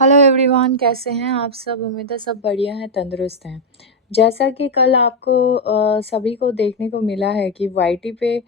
Hello everyone, कैसे हैं आप सब? उम्मीद है सब बढ़िया हैं, तंदुरुस्त हैं। जैसा कि कल आपको सभी को देखने को मिला है कि वाईटी पे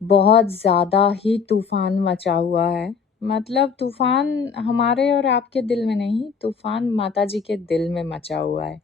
बहुत ज़्यादा ही तूफ़ान मचा हुआ है। मतलब तूफ़ान हमारे और आपके दिल में नहीं, तूफ़ान माताजी के दिल में मचा हुआ है।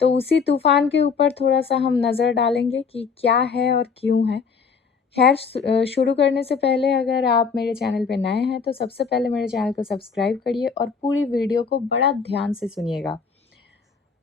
तो उसी तूफ़ान के ऊपर थोड़ा-सा हम नज़र डालेंगे कि क्या है और क्यों है। ख़ैर शुरू करने से पहले अगर आप मेरे चैनल पे नए हैं, तो सबसे पहले मेरे चैनल को सब्सक्राइब करिए और पूरी वीडियो को बड़ा ध्यान से सुनिएगा।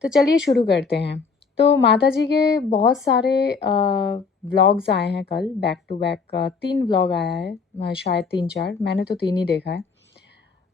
तो चलिए शुरू करते हैं। तो माताजी के बहुत सारे व्लॉग्स आए हैं कल बैक टू बैक 3 व्लॉग आया है शायद 3-4 मैंने तो 3 ही देखा है।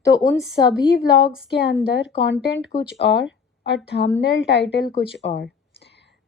तो उन सभी व्लॉग्स के अंदर कंटेंट कुछ और थंबनेल टाइटल कुछ और।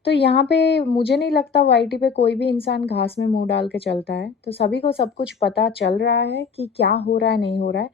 तो यहाँ पे मुझे नहीं लगता वाईटी पे कोई भी इंसान घास में मुँह डाल के चलता है, तो सभी को सब कुछ पता चल रहा है कि क्या हो रहा है, नहीं हो रहा है।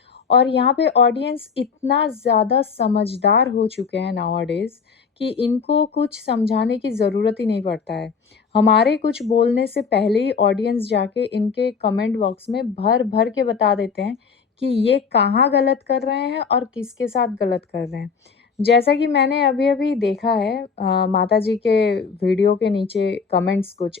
और यहाँ पे ऑडियंस इतना ज़्यादा समझदार हो चुके हैं नाउअडेज़ कि इनको कुछ समझाने की ज़रूरत ही नहीं पड़ता है। हमारे कुछ बोलने से पहले ही ऑडियंस जाके इनके कमेंट बॉक्स में भर-भर के बता देते हैं कि ये कहाँ गलत कर रहे हैं और किसके साथ गलत कर रहे हैं। जैसा कि मैंने अभी-अभी देखा है माताजी के वीडियो के नीचे कमेंट्स कुछ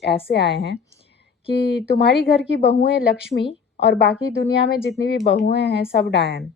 ऐसे आए हैं कि तुम्हारी घर की बहुएँ लक्ष्मी और बाकी दुनिया में जितनी भी बहुएँ हैं सब डायन।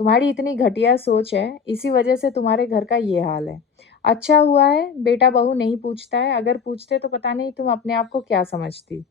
तुम्हारी इतनी घटिया सोच है, इसी वजह से तुम्हारे घर का ये हाल है। अच्छा हुआ है बेटा-बहू नहीं पूछता है, अगर पूछते तो पता नहीं तुम अपने आप को क्या समझती।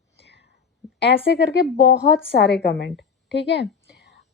ऐसे करके बहुत सारे कमेंट, ठीक है?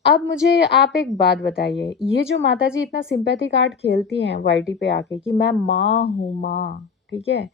अब मुझे आप एक बात बताइए, ये जो माताजी इतना सिम्पैथी कार्ड खेलती हैं वाईटी पे आके कि मैं माँ हूँ माँ, ठीक है?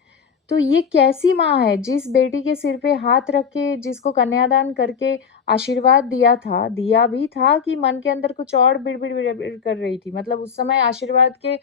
तो ये कैसी माँ है जिस बेटी के सिर पे हाथ रख के जिसको कन्यादान करके आशीर्वाद दिया भी था कि मन के अंदर कुछ और बिड़-बिड़ कर रही थी। मतलब उस समय आशीर्वाद के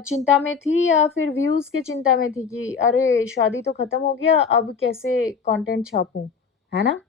चिंता में थी या फिर व्यूज़ के चिंता में थी कि अरे! शादी तो खत्म हो गया, अब कैसे कंटेंट छापूँ, है ना?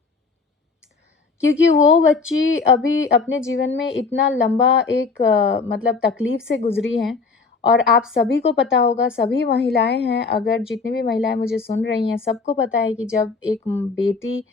क्योंकि वो बच्ची अभी अपने जीवन में इतना लंबा एक मतलब तकलीफ़ से गुज़री हैं और आप सभी को पता होगा, सभी महिलाएँ हैं, अगर जितनी भी महिलाएँ मुझे सुन रही हैं, सबको पता है कि जब एक बेटी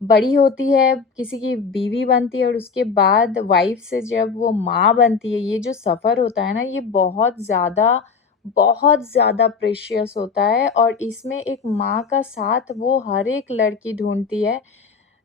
बड़ी होती है, किसी की बीवी बनती है और उसके बाद वाइफ़ से जब वो माँ बनती है, ये जो सफ़र होता है ना, ये बहुत ज़्यादा प्रेशियस होता है और इसमें एक माँ का साथ वो हर एक लड़की ढूँढती है,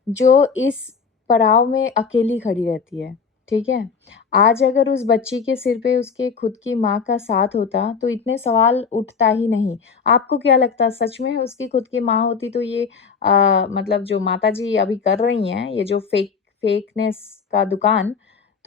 जो इस पड़ाव में अकेली खड़ी रहती है, ठीक है? आज अगर उस बच्ची के सिर पे उसके खुद की माँ का साथ होता, तो इतने सवाल उठता ही नहीं। आपको क्या लगता है सच में उसकी खुद की माँ होती तो ये मतलब जो माताजी अभी कर रही हैं, ये जो फेकनेस का दुकान,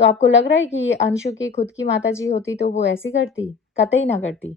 तो आपको लग रहा है कि ये अंशु की खुद की माताजी होती तो वो ऐसी करती? कतई ना करती।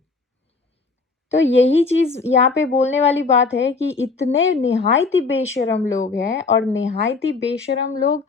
तो यही चीज़ यहाँ पे बोलने वाली बात है कि इतने निहायती बेशर्म लोग हैं और निहायती बेशर्म लोग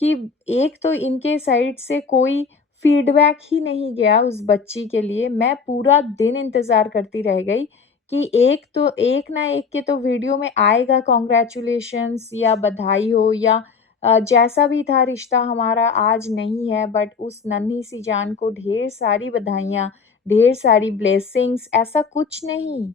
कि एक तो इनके साइड से कोई फीडबैक ही नहीं गया उस बच्ची के लिए। मैं पूरा दिन इंतज़ार करती रह गई कि एक ना एक के तो वीडियो में आएगा कांग्रेचुलेशंस या बधाई हो या जैसा भी था रिश्ता हमारा आज नहीं है बट उस नन्ही-सी जान को ढेर सारी बधाइयाँ, ढेर सारी ब्लेसिंग्स ऐसा कुछ नहीं,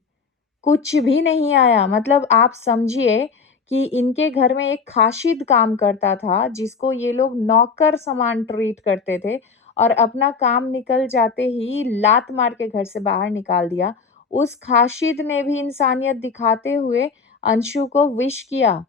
कुछ भी नहीं आया। मतलब आप समझिए कि इनके घर में एक खाशिद काम करता था, जिसको ये लोग नौकर समान ट्रीट करते थे और अपना काम निकल जाते ही लात मार के घर से बाहर निकाल दिया। उस खाशिद ने भी इंसानियत दिखाते हुए अंशु को विश किया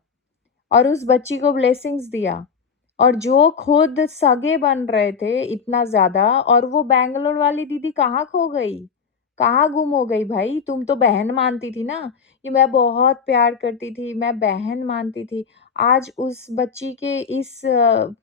और उस बच्ची को ब्लेसिंग्स दिया। और जो खुद सगे बन रहे थे इतना ज़्यादा और वो बैंगलोर वाली दीदी कहाँ खो गई? कहाँ गुम हो गई भाई? तुम तो बहन मानती थी ना, कि मैं बहुत प्यार करती थी, मैं बहन मानती थी। आज उस बच्ची के इस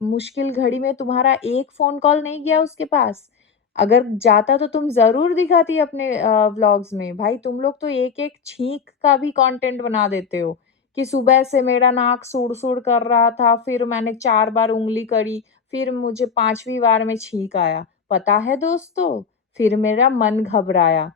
मुश्किल घड़ी में तुम्हारा एक फ़ोन कॉल नहीं गया उसके पास? अगर जाता तो तुम ज़रूर दिखाती अपने व्लॉग्स में। भाई तुम लोग तो एक-एक छींक का भी कंटेंट बना देते हो। कि सुबह से मेरा नाक सुड़-सुड़ कर रहा था, फिर मैंने 4 बार उँगली करी, फिर मुझे 5वीं बार में छींक आया। पता है दोस्तों, फिर मेरा मन घबराया।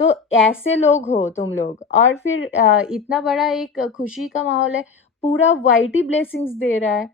तो ऐसे लोग हो तुम लोग और फिर इतना बड़ा एक खुशी का माहौल है, पूरा वाईटी ब्लेसिंग्स दे रहा है।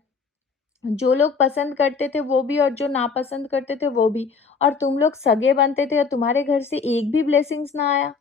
जो लोग पसंद करते थे वो भी और जो नापसंद करते थे वो भी और तुम लोग सगे बनते थे और तुम्हारे घर से एक भी ब्लेसिंग्स ना आया।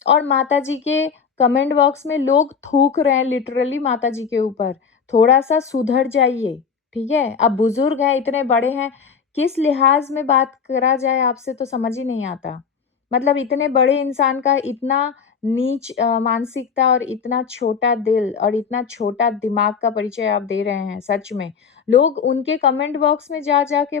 और माताजी के कमेंट बॉक्स में लोग थूक रहे हैं लिटरली माताजी के ऊपर, थोड़ा-सा सुधर जाइए, ठीक है? अब बुज़ुर्ग हैं, इतने बड़े हैं किस लिहाज़ में बात करा जाए आपसे तो समझ ही नहीं आता। मतलब इतने बड़े इंसान का इतना नीच मानसिकता और इतना छोटा दिल और इतना छोटा दिमाग का परिचय आप दे रहे हैं, सच में। लोग उनके कमेंट बॉक्स में जा-जा के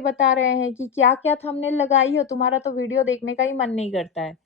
बता रहे हैं कि क्या-क्या थंबनेल लगाई हो, तुम्हारा तो वीडियो देखने का ही मन नहीं करता है।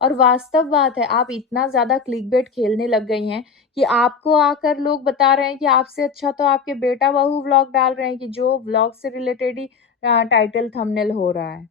और वास्तव बात है, आप इतना ज़्यादा क्लिकबेट खेलने लग गई हैं कि आपको आकर लोग बता रहे हैं कि आपसे अच्छा तो आपके बेटा-बहू व्लॉग डाल रहे हैं कि जो व्लॉग से रिलेटेड ही टाइटल थंबनेल हो रहा है।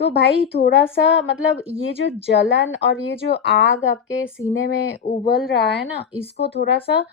तो भाई थोड़ा-सा मतलब ये जो जलन और ये जो आग आपके सीने में उबल रहा है ना, इसको थोड़ा-सा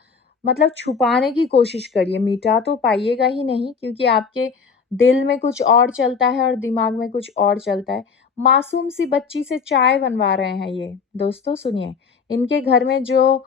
मतलब छुपाने की कोशिश करिए। मिटा तो पाइएगा ही नहीं क्योंकि आपके दिल में कुछ और चलता है और दिमाग में कुछ और चलता है। मासूम सी बच्ची से चाय बनवा रहे हैं ये। दोस्तों सुनिए, इनके घर में जो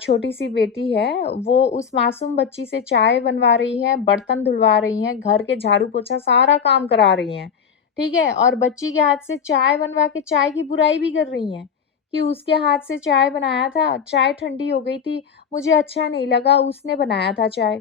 छोटी-सी बेटी है, वो उस मासूम बच्ची से चाय बनवा रही है, बर्तन धुलवा रही हैं, घर के झाड़ू-पोछा सारा काम करा रही हैं। ठीक है? और बच्ची के हाथ से चाय बनवा के चाय की बुराई भी कर रही हैं, कि उसके हाथ से चाय बनाया था, चाय ठंडी हो गई थी, मुझे अच्छा नहीं लगा, उसने बनाया था चाय।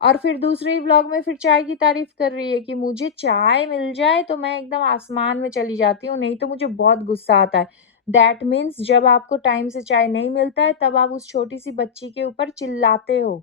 और फिर दूसरे ही व्लॉग में फिर चाय की तारीफ़ कर रही है कि मुझे चाय मिल जाए तो मैं एकदम आसमान में चली जाती हूँ, नहीं तो मुझे बहुत गुस्सा आता है। दैट मीन्स जब आपको टाइम से चाय नहीं मिलता है, तब आप उस छोटी-सी बच्ची के ऊपर चिल्लाते हो।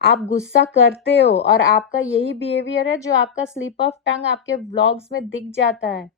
आप गुस्सा करते हो और आपका यही बिहेवियर है जो आपका स्लिप ऑफ टंग आपके व्लॉग्स में दिख जाता है।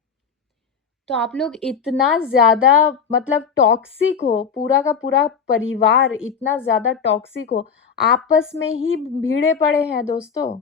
तो आप लोग इतना ज़्यादा मतलब टॉक्सिक हो, पूरा का पूरा परिवार इतना ज़्यादा टॉक्सिक हो, आपस में ही भिड़े पड़े हैं दोस्तों।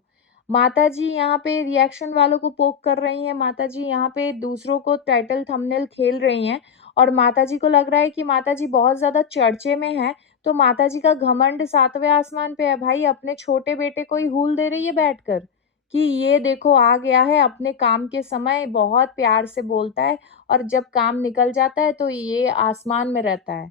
माताजी यहाँ पे रिएक्शन वालों को पोक कर रही हैं, माताजी यहाँ पे दूसरों को टाइटल थंबनेल खेल रही हैं और माताजी को लग रहा है कि माताजी बहुत ज़्यादा चर्चे में हैं, तो माताजी का घमंड 7वें आसमान पे है। भाई अपने छोटे बेटे को ही हूल दे रही है बैठकर, कि ये देखो आ गया है, अपने काम के समय बहुत प्यार से बोलता है और जब काम निकल जाता है तो ये आसमान में रहता है।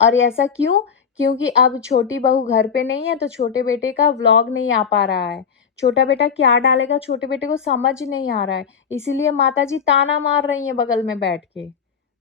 और ऐसा क्यों? क्योंकि अब छोटी बहू घर पे नहीं है तो छोटे बेटे का व्लॉग नहीं आ पा रहा है। छोटा बेटा क्या डालेगा छोटे बेटे को समझ नहीं आ रहा है। इसीलिए माताजी ताना मार रही हैं बगल में बैठ के।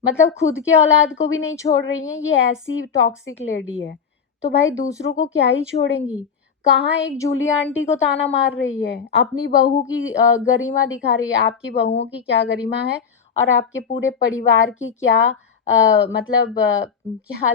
मतलब खुद के औलाद को भी नहीं छोड़ रही हैं, ये ऐसी टॉक्सिक लेडी है। तो भाई दूसरों को क्या ही छोड़ेंगी। कहाँ एक जूली आंटी को ताना मार रही है, अपनी बहू की गरिमा दिखा रही है। आपकी बहुओं की क्या गरिमा है और आपके पूरे परिवार की क्या मतलब क्या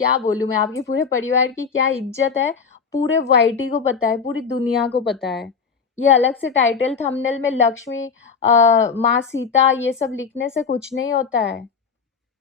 क्या बोलूँ मैं आपके पूरे परिवार की क्या इज़्ज़त है, पूरे वाईटी को पता है, पूरी दुनिया को पता है। ये अलग से टाइटल थंबनेल में लक्ष्मी माँ सीता ये सब लिखने से कुछ नहीं होता है,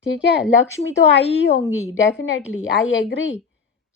ठीक है? लक्ष्मी तो आई ही होंगी डेफ़िनेटली, आई एग्री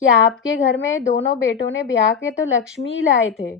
कि आपके घर में दोनों बेटों ने ब्याह के तो लक्ष्मी ही लाए थे,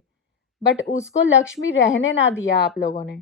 बट उसको लक्ष्मी रहने ना दिया आप लोगों ने।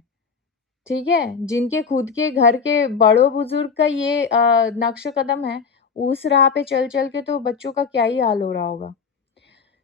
ठीक है? जिनके खुद के घर के बड़ों-बुज़ुर्ग का ये नक्श-कदम है, उस राह पे चल-चल के तो बच्चों का क्या ही हाल हो रहा होगा।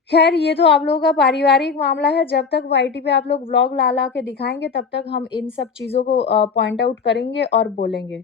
ख़ैर ये तो आप लोगों का पारिवारिक मामला है, जब तक वाईटी पे आप लोग व्लॉग ला-ला के दिखाएँगे तब तक हम इन सब चीज़ों को पॉइंट आउट करेंगे और बोलेंगे।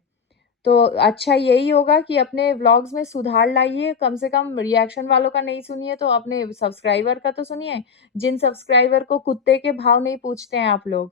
तो अच्छा यही होगा कि अपने व्लॉग्स में सुधार लाइए, कम से कम रिएक्शन वालों का नहीं सुनिए तो अपने सब्सक्राइबर का तो सुनिए। जिन सब्सक्राइबर को कुत्ते के भाव नहीं पूछते हैं आप लोग,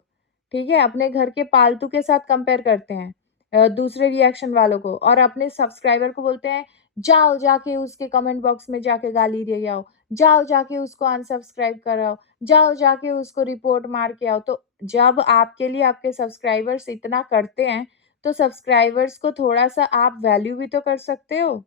ठीक है? अपने घर के पालतू के साथ कंपेयर करते हैं दूसरे रिएक्शन वालों को और अपने सब्सक्राइबर को बोलते हैं, "जाओ जाके उसके कमेंट बॉक्स में जाके गाली दे आओ, जाओ जाके उसको अनसब्सक्राइब कराओ, जाओ जाके उसको रिपोर्ट मार के आओ।" तो जब आपके लिए आपके सब्सक्राइबर्स इतना करते हैं, तो सब्सक्राइबर्स को थोड़ा-सा आप वैल्यू भी तो कर सकते हो।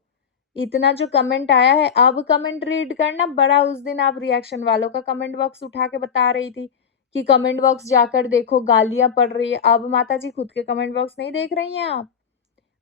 इतना जो कमेंट आया है, अब कमेंट रीड करना बड़ा उस दिन आप रिएक्शन वालों का कमेंट बॉक्स उठा के बता रही थी, कि कमेंट बॉक्स जाकर देखो गालियाँ पड़ रही है। अब माताजी खुद के कमेंट बॉक्स नहीं देख रही हैं आप?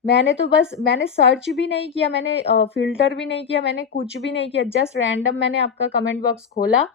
मैंने तो बस मैंने सर्च भी नहीं किया, मैंने फ़िल्टर भी नहीं किया, मैंने कुछ भी नहीं किया, जस्ट रैंडम मैंने आपका कमेंट बॉक्स खोला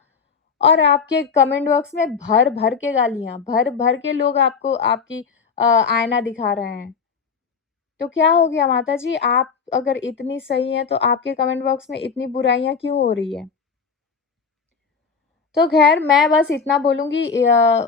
और आपके कमेंट बॉक्स में भर-भर के गालियाँ, भर-भर के लोग आपको आपकी आईना दिखा रहे हैं। तो क्या हो गया माताजी, आप अगर इतनी सही हैं, तो आपके कमेंट बॉक्स में इतनी बुराइयाँ क्यों हो रही है? तो ख़ैर मैं बस इतना बोलूँगी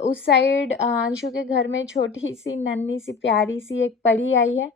उस साइड अंशु के घर में छोटी-सी, नन्ही-सी, प्यारी-सी एक परी आई है।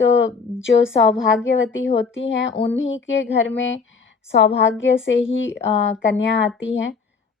तो जो सौभाग्यवती होती हैं, उन्हीं के घर में सौभाग्य से ही कन्या आती हैं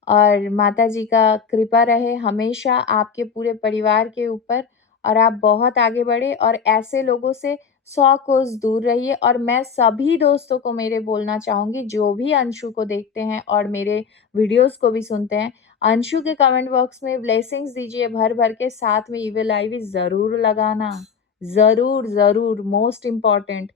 और माताजी का कृपा रहे हमेशा आपके पूरे परिवार के ऊपर और आप बहुत आगे बढ़े और ऐसे लोगों से 100 कोस दूर रहिए और मैं सभी दोस्तों को मेरे बोलना चाहूँगी, जो भी अंशु को देखते हैं और मेरे वीडियोज़ को भी सुनते हैं, अंशु के कमेंट बॉक्स में ब्लेसिंग्स दीजिए भर-भर के, साथ में ईविल आई भी ज़रूर लगाना। ज़रूर, ज़रूर, मोस्ट इम्पोर्टेंट।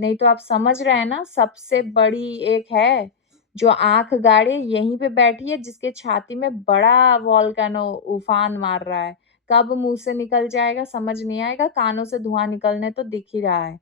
नहीं तो आप समझ रहे हैं ना, सबसे बड़ी एक है, जो आँख गाड़े यहीं पे बैठी है, जिसके छाती में बड़ा वोल्केनो उफान मार रहा है। कब मुँह से निकल जाएगा समझ नहीं आएगा, कानों से धुआँ निकलने तो दिख ही रहा है।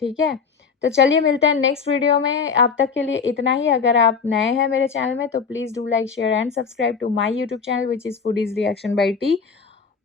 ठीक है? तो चलिए मिलते हैं नेक्स्ट वीडियो में। अब तक के लिए इतना ही। अगर आप नए हैं मेरे चैनल में तो please do like, share and subscribe to my YouTube channel which is foodies reaction by T.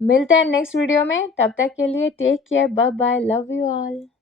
मिलते हैं नेक्स्ट वीडियो में, तब तक के लिए take care, bye bye, love you all.